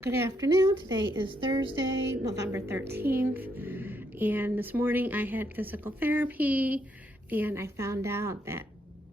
Good afternoon. Today is Thursday, November 13th, and this morning I had physical therapy, and I found out that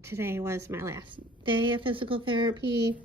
today was my last day of physical therapy,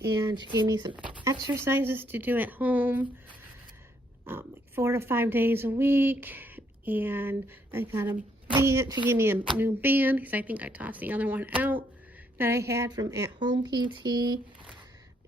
and she gave me some exercises to do at home, 4 to 5 days a week, and I got a band. She gave me a new band because I think I tossed the other one out that I had from at home PT.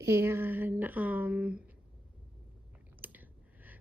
And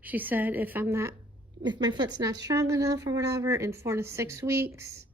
she said if my foot's not strong enough or whatever, in 4 to 6 weeks,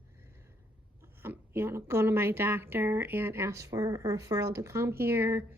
go to my doctor and ask for a referral to come here,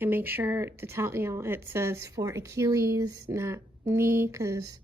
and make sure to tell, it says for Achilles, not knee, because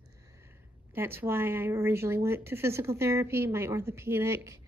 that's why I originally went to physical therapy. My orthopedic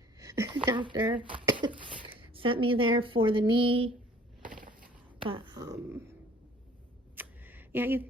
doctor sent me there for the knee. But, yeah, you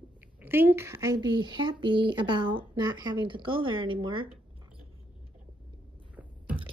think I'd be happy about not having to go there anymore.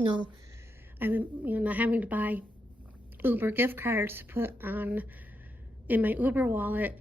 I'm, not having to buy Uber gift cards to put on in my Uber wallet,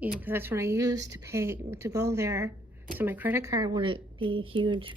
because that's what I use to pay to go there. So my credit card wouldn't be huge,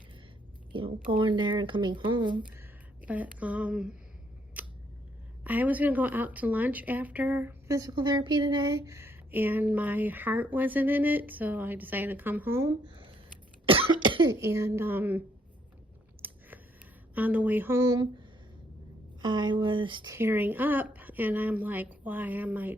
going there and coming home. But, I was going to go out to lunch after physical therapy today, and my heart wasn't in it, so I decided to come home. And on the way home, I was tearing up, and I'm like, why am I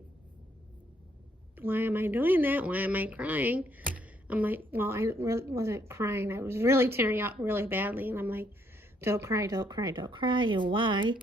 doing that? Why am I crying? I'm like, well, I wasn't crying. I was really tearing up really badly, and I'm like, don't cry, don't cry, don't cry. And why?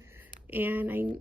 And I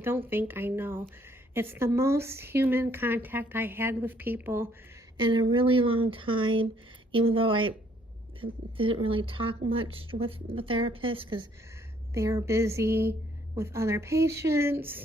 don't think I know. It's the most human contact I had with people in a really long time, even though I didn't really talk much with the therapist because they were busy with other patients,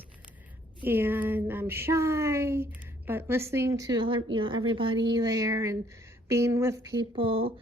and I'm shy. But listening to other, everybody there and being with people,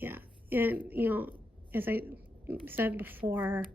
yeah, and as I said before,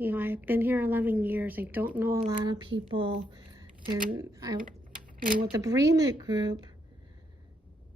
I've been here 11 years. I don't know a lot of people, and with the bereavement group,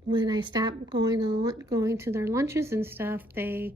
when I stopped going to their lunches and stuff, they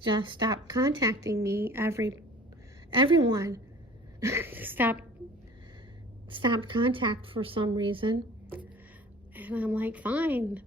just stopped contacting me. Everyone stopped contact for some reason, and I'm like, fine.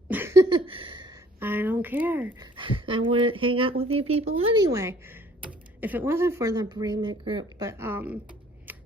I don't care. I wouldn't hang out with you people anyway if it wasn't for the bereavement group. But I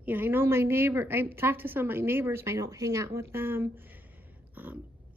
know my neighbor. I talk to some of my neighbors, but I don't hang out with them.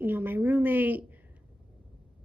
My roommate,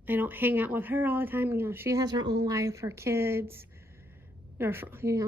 I don't hang out with her all the time. She has her own life, her kids, or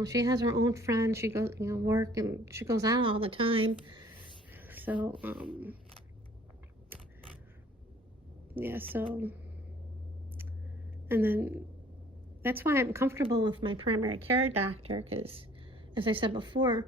she has her own friends. She goes, work, and she goes out all the time. So yeah, so, and then that's why I'm comfortable with my primary care doctor, because, as I said before,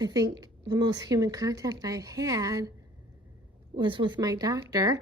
I think the most human contact I had was with my doctor.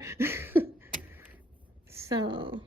So,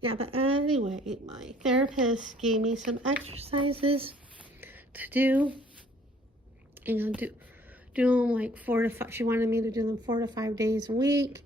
yeah, but anyway, my therapist gave me some exercises to do. Do them like 4 to 5. She wanted me to do them 4 to 5 days a week.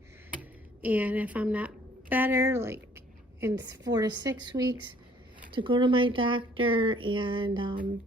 And if I'm not better, like in 4 to 6 weeks, to go to my doctor and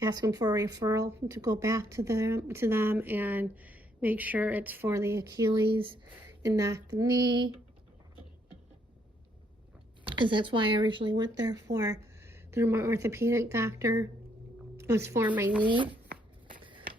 ask them for a referral to go back to them and make sure it's for the Achilles and not the knee, because that's why I originally went there through my orthopedic doctor. It was for my knee.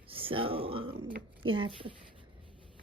So yeah,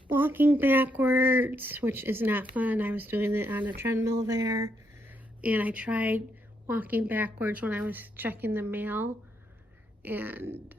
walking backwards, which is not fun. I was doing it on a treadmill there, and I tried walking backwards when I was checking the mail, and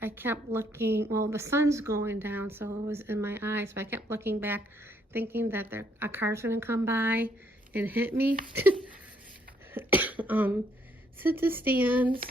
I kept looking. Well, the sun's going down, so it was in my eyes, but I kept looking back, thinking that a car's gonna come by and hit me. Sit to stands,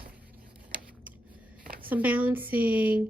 some balancing,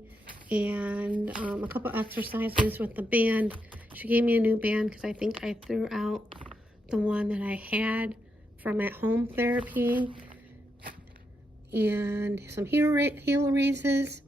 and a couple exercises with the band. She gave me a new band because I think I threw out the one that I had from at home therapy. and some heel raises.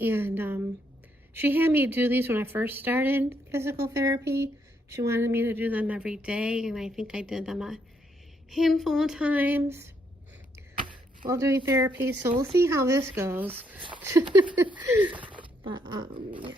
And she had me do these when I first started physical therapy. She wanted me to do them every day, and I think I did them a handful of times while doing therapy. So we'll see how this goes. But yeah.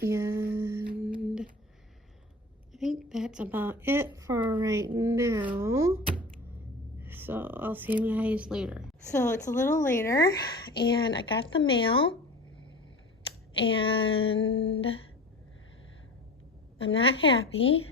And I think that's about it for right now. So I'll see you guys later. So it's a little later, and I got the mail, and I'm not happy.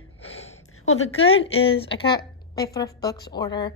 Well, the good is I got my thrift books order.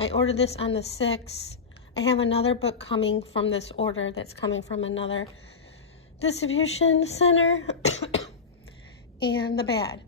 I ordered this on the 6th. I have another book coming from this order that's coming from another distribution center. And the bad.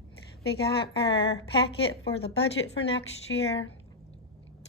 We got our packet for the budget for next year.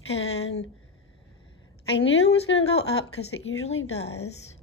And I knew it was going to go up because it usually does.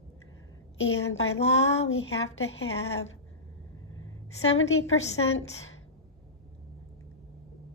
And by law, we have to have 70%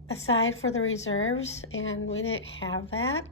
aside for the reserves, and we didn't have that.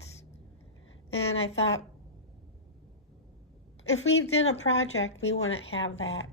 And I thought, if we did a project, we wouldn't have that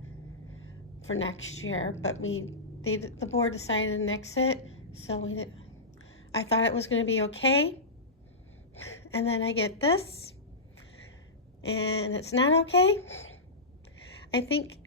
for next year, but the board decided to nix it, so we didn't. I thought it was going to be okay, and then I get this, and it's not okay. I think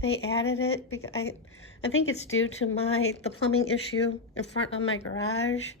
they added it because I think it's due to the plumbing issue in front of my garage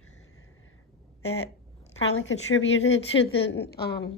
that probably contributed to the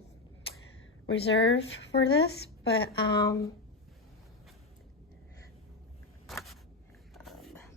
reserve for this, but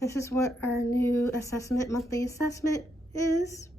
this is what our new monthly assessment is.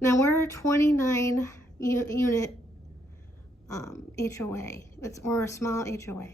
Now we're a 29 unit HOA. We're a small HOA.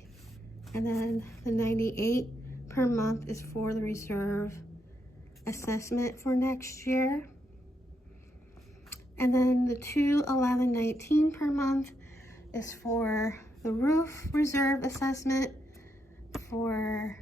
And then the 98 per month is for the reserve assessment for next year. And then the 211.19 per month is for the roof reserve assessment for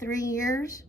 3 years.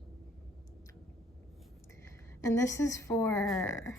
And this is we're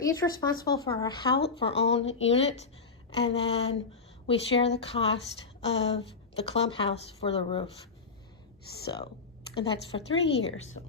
each responsible for our own unit, and then we share the cost of the clubhouse for the roof. So, and that's for 3 years. So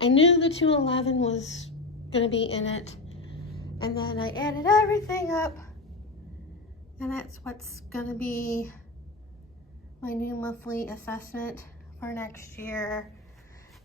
I knew the 211 was going to be in it, and then I added everything up, and that's what's going to be my new monthly assessment for next year.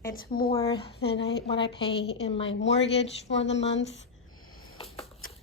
It's more than what I pay in my mortgage for the month.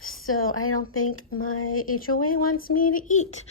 So I don't think my HOA wants me to eat.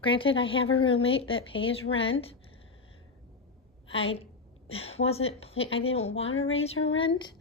Granted, I have a roommate that pays rent. I didn't want to raise her rent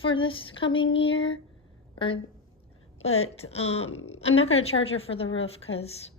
for this coming year, but I'm not going to charge her for the roof because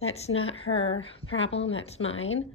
that's not her problem, that's mine.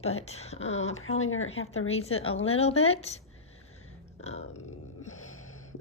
But I'm probably going to have to raise it a little bit.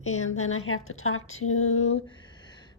And then I have to talk to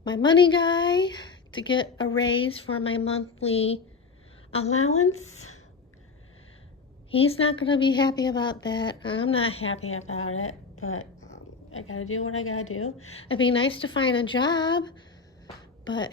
my money guy to get a raise for my monthly allowance. He's not going to be happy about that. I'm not happy about it, but I got to do what I got to do. It'd be nice to find a job, but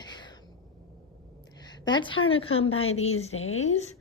that's hard to come by these days,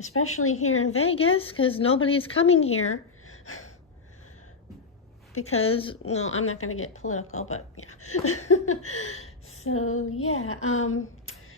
especially here in Vegas, because nobody's coming here. Because, no, I'm not going to get political, but yeah. So, yeah,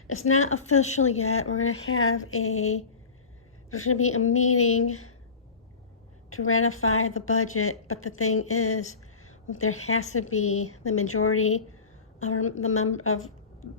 it's not official yet. We're going to have there's going to be a meeting to ratify the budget, but the thing is, there has to be the majority of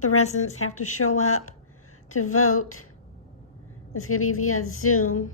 the residents have to show up to vote. It's going to be via Zoom.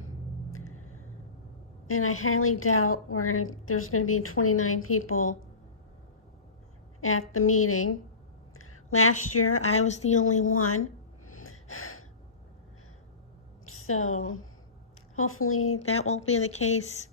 And I highly doubt there's going to be 29 people at the meeting. Last year, I was the only one. So, hopefully that won't be the case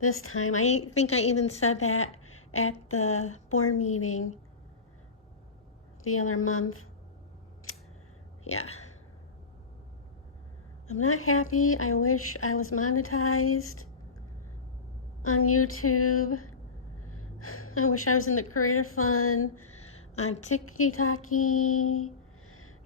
this time. I think I even said that at the board meeting the other month. Yeah. I'm not happy. I wish I was monetized on YouTube. I wish I was in the Creator Fund on TikTok. I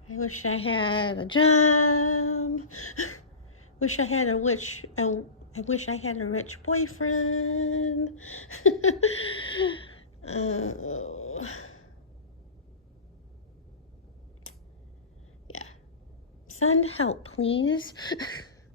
wish I had a job. Wish I had I wish I had a rich boyfriend. uh, yeah. Send help, please.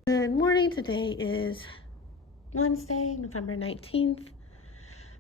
Good morning. Today is Wednesday, November 19th. I'm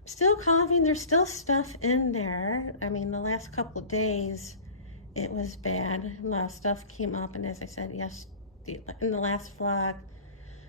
still coughing. There's still stuff in there. I mean, the last couple of days, it was bad. A lot of stuff came up, and as I said in the last vlog,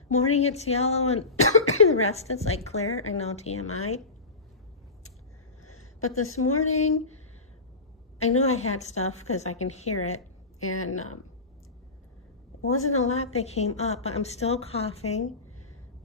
morning it's yellow and the rest is like clear. I know, TMI. But this morning, I know I had stuff because I can hear it, and it wasn't a lot that came up, but I'm still coughing.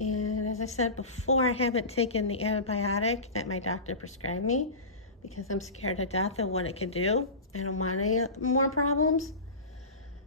And as I said before, I haven't taken the antibiotic that my doctor prescribed me because I'm scared to death of what it could do. I don't want any more problems.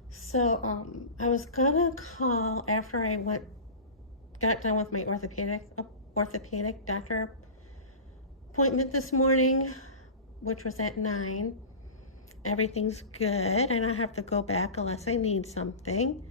So I was gonna call after I got done with my orthopedic doctor appointment this morning, which was at 9. Everything's good. I don't have to go back unless I need something.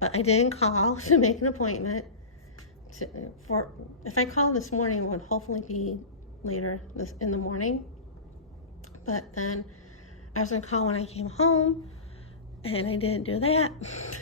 But I didn't call to make an appointment. If I call this morning, it would hopefully be later in the morning. But then I was gonna call when I came home, and I didn't do that.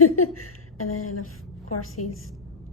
And then of course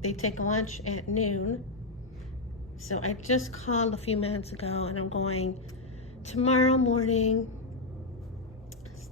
they take lunch at noon. So I just called a few minutes ago, and I'm going tomorrow morning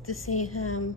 to see him.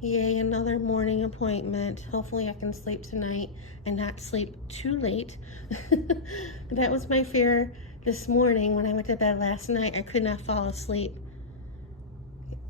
Yay, another morning appointment. Hopefully I can sleep tonight and not sleep too late. That was my fear this morning when I went to bed last night. I could not fall asleep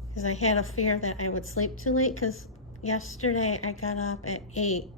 because I had a fear that I would sleep too late, because yesterday I got up at 8.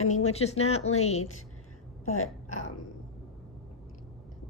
I mean, which is not late, but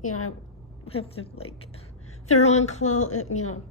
you know, I have to like throw on clothes, you know.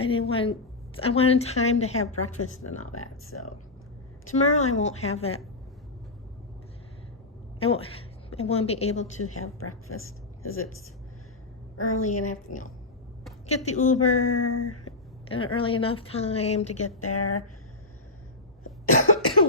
I wanted time to have breakfast and all that. So tomorrow I won't have it. I won't be able to have breakfast because it's early and I have to, you know, get the Uber at an early enough time to get there.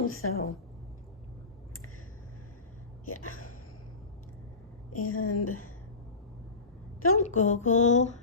So yeah. And don't Google,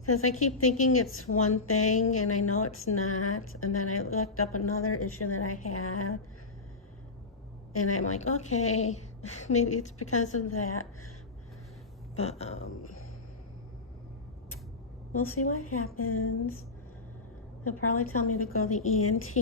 because I keep thinking it's one thing and I know it's not. And then I looked up another issue that I had, and I'm like, okay, maybe it's because of that. But we'll see what happens. They'll probably tell me to go to the ENT,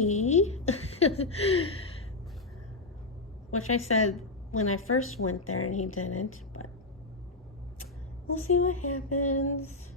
which I said when I first went there and he didn't, but we'll see what happens.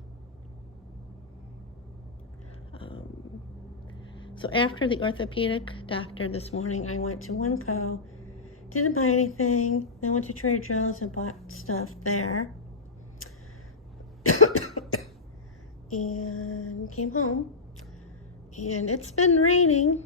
So after the orthopedic doctor this morning, I went to Funko. Didn't buy anything. Then went to Trader Joe's and bought stuff there. And came home. And it's been raining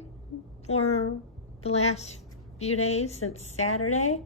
for the last few days since Saturday.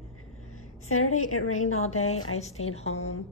Saturday it rained all day. I stayed home.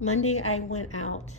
Monday I went out.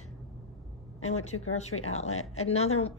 I went to a grocery outlet. A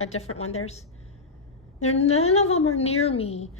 different one. None of them are near me.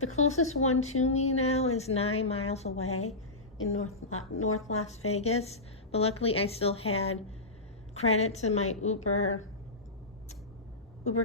The closest one to me now is 9 miles away in North Las Vegas. But luckily I still had credits in my Uber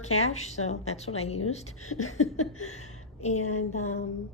Cash, so that's what I used. And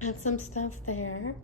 had some stuff there.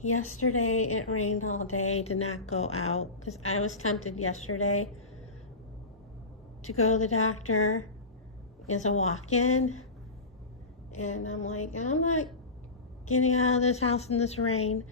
Yesterday it rained all day, did not go out because I was tempted yesterday to go to the doctor as a walk-in, and I'm like, I'm not getting out of this house in this rain.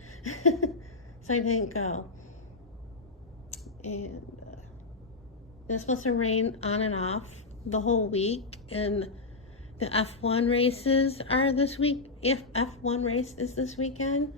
So I didn't go. And it's supposed to rain on and off the whole week, and the F1 races are this week. If F1 race is this weekend,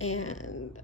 and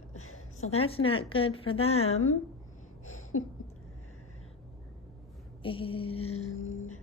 so that's not good for them. And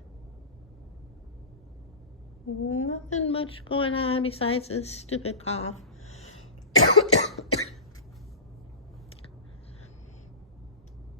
Nothing much going on besides this stupid cough.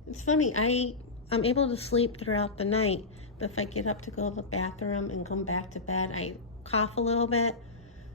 It's funny, I'm able to sleep throughout the night, but if I get up to go to the bathroom and come back to bed, I cough a little bit,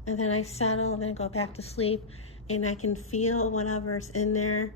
and then I settle and then go back to sleep, and I can feel whatever's in there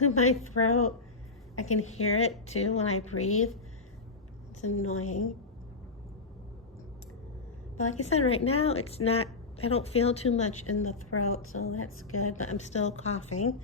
in my throat. I can hear it too when I breathe. It's annoying. But like I said, right now, I don't feel too much in the throat, so that's good, but I'm still coughing.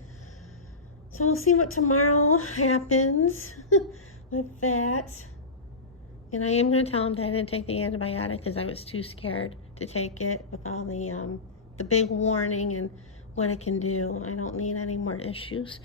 So we'll see what tomorrow happens with that. And I am going to tell him that I didn't take the antibiotic because I was too scared to take it with all the big warning and what it can do. I don't need any more issues.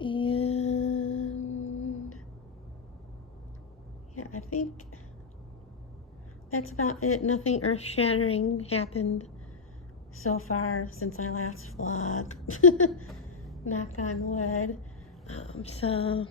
And yeah, I think that's about it. Nothing earth-shattering happened so far since I last vlogged. Knock on wood. So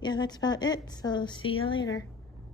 yeah, that's about it. So see you later.